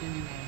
sini nih.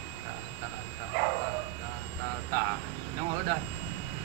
Nongol udah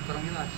kurang jelas.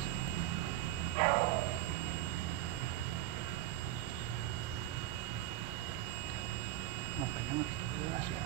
Makanya masih jelas ya.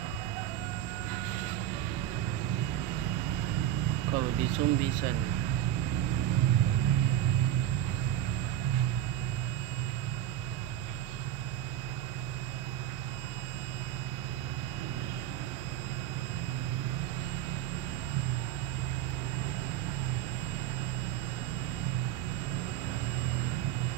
Kalau di zoom bisa nih.